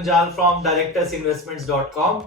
गुंजाल from directorsinvestments.com।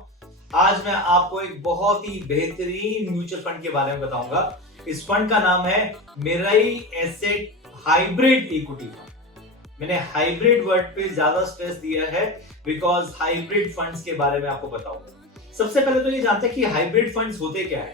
आज मैं आपको एक बहुत ही बेहतरीन म्यूचुअल फंड के बारे में बताऊंगा। इस फंड का नाम है Mirae asset hybrid equity fund. मैंने हाइब्रिड वर्ड पे ज्यादा स्ट्रेस दिया है बिकॉज हाइब्रिड फंड्स के बारे में आपको बताऊंगा। सबसे पहले तो ये जानते हैं कि हाइब्रिड फंड्स होते क्या है।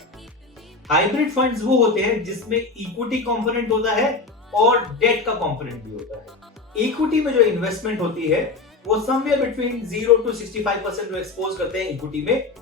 हाइब्रिड फंड्स वो होते हैं जिसमें इक्विटी कंपोनेंट होता है और डेट का कंपोनेंट भी होता है। इक्विटी में जो इन्वेस्टमेंट होती है वो समवेयर बिटवीन 0 to 65% एक्सपोज करते हैं इक्विटी में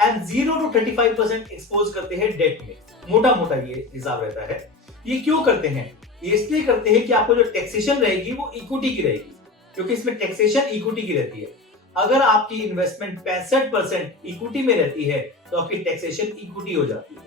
एंड 0 to 35% एक्सपोज करते हैं डेट में। मोटा मोटा ये हिसाब रहता है। ये क्यों करते हैं? ये इसलिए करते हैं कि आपको जो टैक्सेशन रहेगी वो इक्विटी की रहेगी, क्योंकि इसमें टैक्सेशन इक्विटी की रहती है। अगर आपकी इन्वेस्टमेंट 65% इक्विटी में रहती है तो आपकी टैक्सेशन इक्विटी हो जाती है।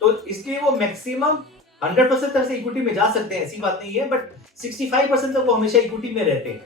तो इसलिए वो मैक्सिमम 100% तक से इक्विटी में जा सकते हैं, ऐसी बात नहीं है, बट 65% तक वो हमेशा इक्विटी में रहते हैं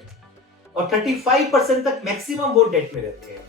और 35% तक मैक्सिमम वो डेट में रहते हैं।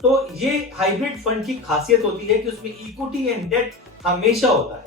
तो ये हाइब्रिड फंड की खासियत होती है कि उसमें इक्विटी एंड डेट हमेशा होता है।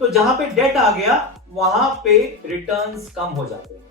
तो जहां पे डेट आ गया वहां पे रिटर्न्स कम हो जाते हैं।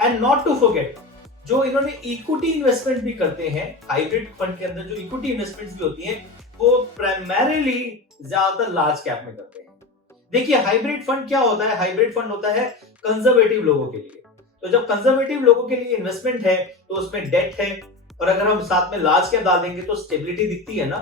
एंड नॉट टू फॉरगेट, जो इन्होंने इक्विटी इन्वेस्टमेंट भी करते हैं हाइब्रिड फंड के अंदर, जो इक्विटी इन्वेस्टमेंट्स भी होती हैं वो प्राइमरीली ज्यादातर लार्ज कैप में करते हैं। देखिए हाइब्रिड फंड क्या होता है? हाइब्रिड फंड होता है कंजर्वेटिव लोगों के लिए। तो जब कंजर्वेटिव लोगों के लिए इन्वेस्टमेंट है तो उसमें डेट है, और अगर हम साथ में लार्ज कैप डाल देंगे तो स्टेबिलिटी दिखती है ना।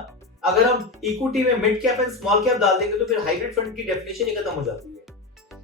अगर हम इक्विटी में mid cap and small cap डाल देंगे तो फिर हाइब्रिड फंड की डेफिनेशन ही खत्म हो जाती है।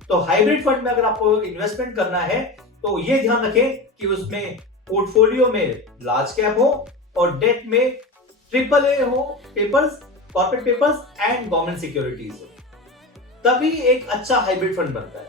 तो हाइब्रिड फंड में अगर आपको इन्वेस्टमेंट करना है तो ये ध्यान रखें कि उसमें पोर्टफोलियो में लार्ज कैप हो और डेट में AAA हो papers, corporate papers and government securities हो, तभी एक अच्छा हाइब्रिड फंड बनता है।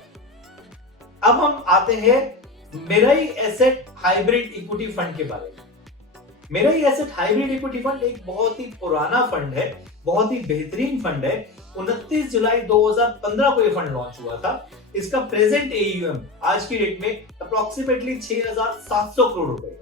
अब हम आते हैं Mirae asset hybrid equity fund के बारे में। Mirae asset hybrid equity fund एक बहुत ही पुराना फंड है, बहुत ही बेहतरीन फंड है। 29 जुलाई 2015 को यह फंड लॉन्च हुआ था। इसका प्रेजेंट AUM आज की डेट में अप्रोक्सीमेटली 6,700 करोड़ रुपए,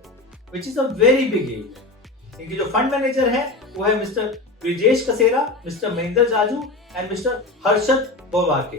which is a very big AUM। इनके जो फंड मैनेजर है वो है mister Brijesh Kasera, mister Mahendra Jaju and mister Harshad Bowake.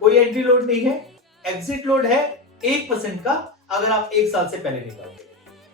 कोई एंट्री लोड नहीं है, एग्जिट लोड है 1% का अगर आप 1 साल से पहले निकालते हैं,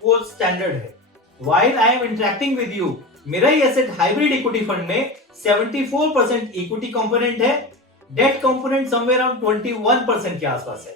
वो स्टैंडर्ड है। While I am interacting with you, Mirae asset hybrid equity fund में 74% इक्विटी कंपोनेंट है, डेट कंपोनेंट समवेयर अराउंड 21% के आसपास है।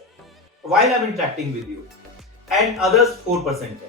While I am interacting with you and others 4% है।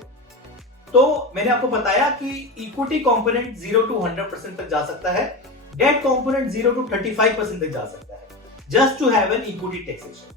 तो मैंने आपको बताया कि इक्विटी कंपोनेंट 0 to 100% तक जा सकता है, डेट कंपोनेंट 0 to 35% तक जा सकता है, just to have an equity taxation.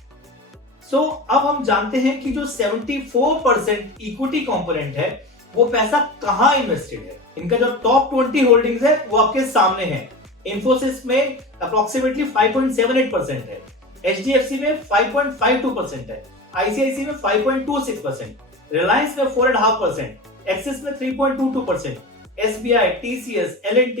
So अब हम जानते हैं कि जो 74% इक्विटी कंपोनेंट है वो पैसा कहां इन्वेस्टेड है। इनका जो टॉप 20 होल्डिंग्स है वो आपके सामने है। इंफोसिस में अप्रोक्सीमेटली 5.78% है, HDFC में 5.52% है, ICICI में 5.26%, रिलायंस में 4.5%, एक्सिस में 3.22%, SBI, TCS, L&T,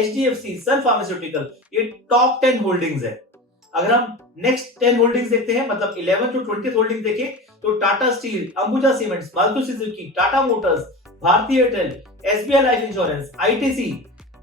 HDFC, सन फार्मास्यूटिकल, ये टॉप 10 होल्डिंग्स है। अगर हम नेक्स्ट 10 होल्डिंग्स देखते हैं, मतलब 11 to 20 होल्डिंग देखें, तो Tata Steel, Ambuja Cements, Maruti Suzuki, Tata Motors, Bharti Airtel, SBI Life Insurance, ITC,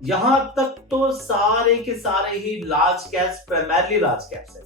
यहां तक तो सारे के सारे ही large caps, primarily large caps है।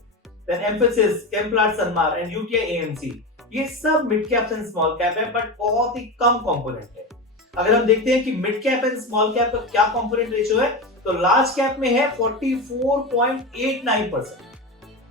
Then Mphasis, Chemplast Sanmar and UTI AMC, ये सब mid caps and small cap है, बट बहुत ही कम कंपोनेंट है। अगर हम देखते हैं कि mid cap and small cap का क्या कंपोनेंट रेशियो है, तो लार्ज कैप में है 44.89%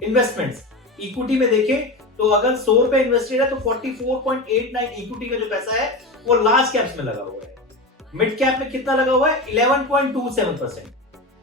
इन्वेस्टमेंट्स। इक्विटी में देखें तो अगर 100 रुपए इन्वेस्टेड है तो 44.89 इक्विटी का जो पैसा है वो लार्ज कैप्स में लगा हुआ है। मिड कैप में कितना लगा हुआ है? 11.27%।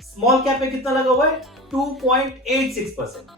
स्मॉल कैप में कितना लगा हुआ है? 2.86%।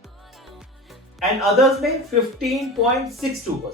एंड अदर्स में 15.62%।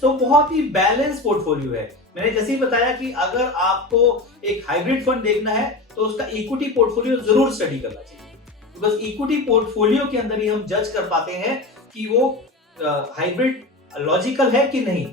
सो बहुत ही बैलेंस पोर्टफोलियो है। मैंने जैसे ही बताया कि अगर आपको एक हाइब्रिड फंड देखना है तो उसका इक्विटी पोर्टफोलियो जरूर स्टडी करना चाहिए, बिकॉज इक्विटी पोर्टफोलियो के अंदर ही हम जज कर पाते हैं कि वो हाइब्रिड लॉजिकल है कि नहीं।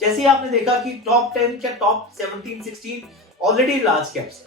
जैसे आपने देखा कि टॉप 10 या टॉप 17, 16 ऑलरेडी लार्ज कैप्स है,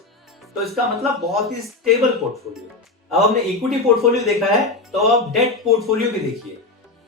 तो इसका मतलब बहुत ही स्टेबल पोर्टफोलियो। अब हमने इक्विटी पोर्टफोलियो देखा है, तो अब डेट पोर्टफोलियो भी देखिए।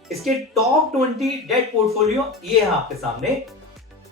इसके टॉप 20 डेट पोर्टफोलियो ये है आपके सामने।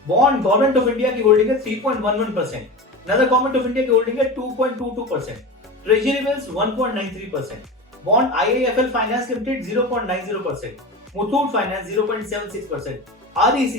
बॉन्ड गवर्नमेंट ऑफ इंडिया की होल्डिंग है 3.11%, नदर गवर्नमेंट ऑफ इंडिया की होल्डिंग है 2.22%, treasury bills 1.93%, bond IIFL finance limited 0.90%, Muthoot finance 0.76%, REC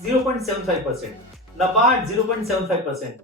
0.75%, NABARD 0.75%,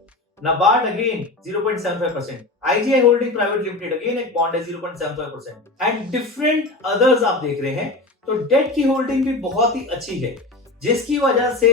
NABARD again 0.75%, IGI Holding Private Limited again एक बॉन्ड है 0.75%, एंड डिफरेंट अदर्स आप देख रहे हैं। तो डेट की होल्डिंग भी बहुत ही अच्छी है, जिसकी वजह से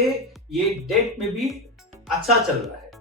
ये डेट में भी अच्छा चल रहा है।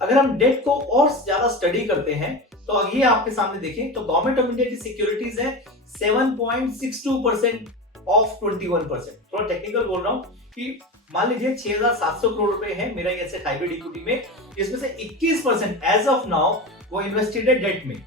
अगर हम डेट को और ज्यादा स्टडी करते हैं तो ये आपके सामने देखें तो गवर्नमेंट ऑफ इंडिया की सिक्योरिटीज है 7.62% ऑफ 21%। थोड़ा टेक्निकल बोल रहा हूं कि मान लीजिए 6,700 करोड़ रुपए है मेरा एसेट हाइब्रिड इक्विटी में, जिसमें से 21% एज ऑफ नाउ वो इन्वेस्टेड है डेट में,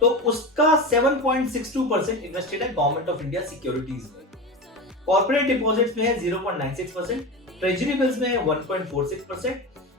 तो उसका 7.62% इन्वेस्टेड है गवर्नमेंट ऑफ इंडिया सिक्योरिटीज में। कॉर्पोरेट डिपॉजिट्स में है 0.96%, ट्रेजरी बिल्स में है 1.46%,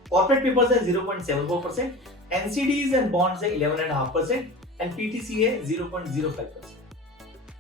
कॉर्पोरेट पेपर्स है 0.74%, एनसीडीज एंड बॉन्ड्स है 11.5% एंड पीटीसी है 0.05%।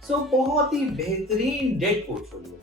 सो बहुत ही बेहतरीन डेट पोर्टफोलियो।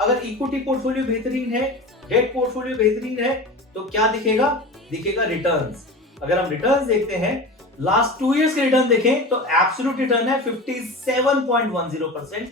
अगर इक्विटी पोर्टफोलियो बेहतरीन है, डेट पोर्टफोलियो बेहतरीन है, तो क्या दिखेगा? दिखेगा रिटर्न्स। अगर हम रिटर्न्स देखते हैं, लास्ट 2 इयर्स के रिटर्न देखें तो एब्सोल्यूट रिटर्न है 57.10%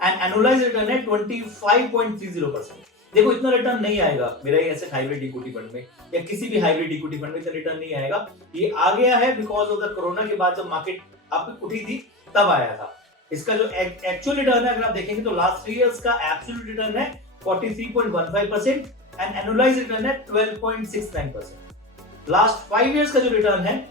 एंड एनुअलाइज्ड रिटर्न है 25.30%। देखो इतना रिटर्न नहीं आएगा मेरा ये ऐसे हाइब्रिड इक्विटी फंड में या किसी भी हाइब्रिड इक्विटी फंड में इतना रिटर्न नहीं आएगा। ये आ गया है बिकॉज ऑफ द कोरोना के बाद जब मार्केट अप उठी थी तब आया था। इसका जो एक्चुअल रिटर्न है अगर आप देखेंगे तो लास्ट 3 इयर्स का एब्सोल्यूट रिटर्न है 43.15% एंड एनुअलाइज्ड रिटर्न है 12.69%। लास्ट 5 इयर्स का जो रिटर्न है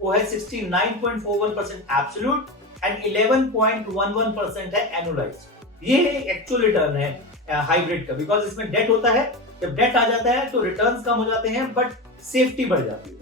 वो है 69.41% एब्सोल्यूट एंड 11.11% है एनुअलाइज्ड। ये एक्चुअल रिटर्न है हाइब्रिड का, बिकॉज इसमें डेट होता है। जब डेट आ जाता है तो रिटर्न्स कम हो जाते हैं बट सेफ्टी बढ़ जाती है।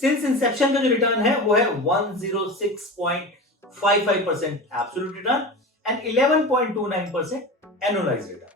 सिंस इंसेप्शन का जो रिटर्न है वो है 106.55% absolute return and 11.29% annualised return.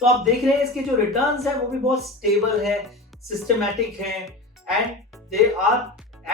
तो आप देख रहे हैं इसके जो रिटर्न्स है वो भी बहुत स्टेबल है, सिस्टमैटिक है and they are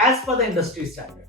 as per the industry standard.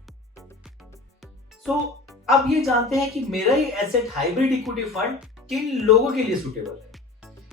So अब ये जानते हैं कि मेरा ही एसेट हाइब्रिड इक्विटी फंड किन लोगों के लिए सूटेबल है।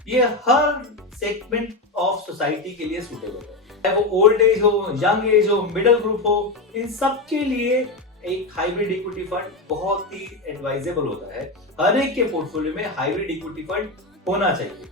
ये हर सेगमेंट ऑफ सोसाइटी के लिए सूटेबल है, चाहे वो ओल्ड एज हो, यंग एज हो, मिडिल ग्रुप हो, इन सब के लिए एक हाइब्रिड इक्विटी फंड बहुत ही एडवाइजेबल होता है। हर एक के पोर्टफोलियो में हाइब्रिड इक्विटी फंड होना चाहिए।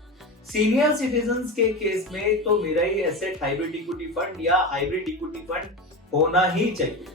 सीनियर सिटीजन्स के केस में तो मेरा ही एसेट हाइब्रिड इक्विटी फंड या हाइब्रिड इक्विटी फंड होना ही चाहिए।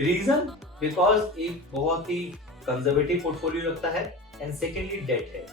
रीजन बिकॉज एक बहुत ही कंजर्वेटिव पोर्टफोलियो रखता है एंड सेकेंडली डेट है,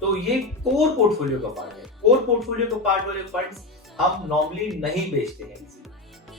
तो ये कोर पोर्टफोलियो का पार्ट है। कोर पोर्टफोलियो का पार्ट वाले फंड्स हम नॉर्मली नहीं बेचते हैं किसी।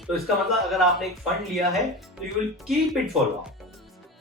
तो इसका मतलब अगर आपने एक फंड लिया है तो you will keep it for long,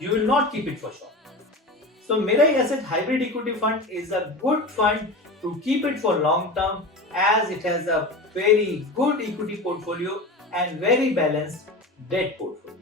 you will not keep it for short. So Mirae Asset hybrid equity Fund is a good fund to keep it for long term as it has a very good equity portfolio and very balanced debt portfolio.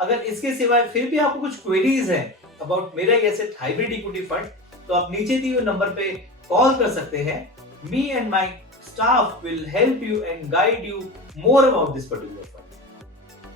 अगर इसके सिवाय फिर भी आपको कुछ queries हैं about मेरा Asset hybrid equity fund तो आप नीचे दिए हुए नंबर पे कॉल कर सकते हैं। Me and my staff will help you and guide you more about this particular fund.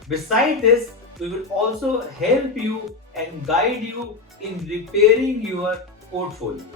Besides this, we will also help you and guide you in repairing your portfolio.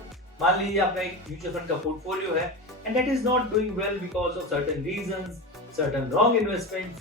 मान लीजिए आपका एक mutual fund का portfolio है and that is not doing well because of certain reasons, certain wrong investments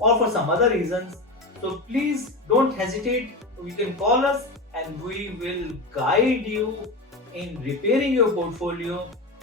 or for some other reasons. So please don't hesitate. You can call us and we will guide you in repairing your portfolio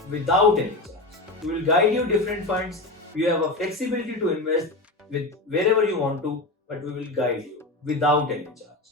without any charge. We will guide you different funds. You have a flexibility to invest with wherever you want to, but we will guide you without any charge.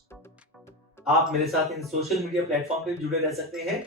आप मेरे साथ इन social media platform पे जुड़े रह सकते हैं।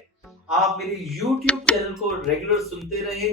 आप मेरे YouTube चैनल को रेगुलर सुनते रहे,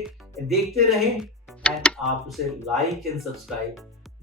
देखते रहे एंड आप उसे लाइक एंड सब्सक्राइब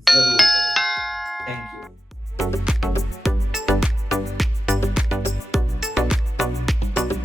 जरूर करें। Thank you.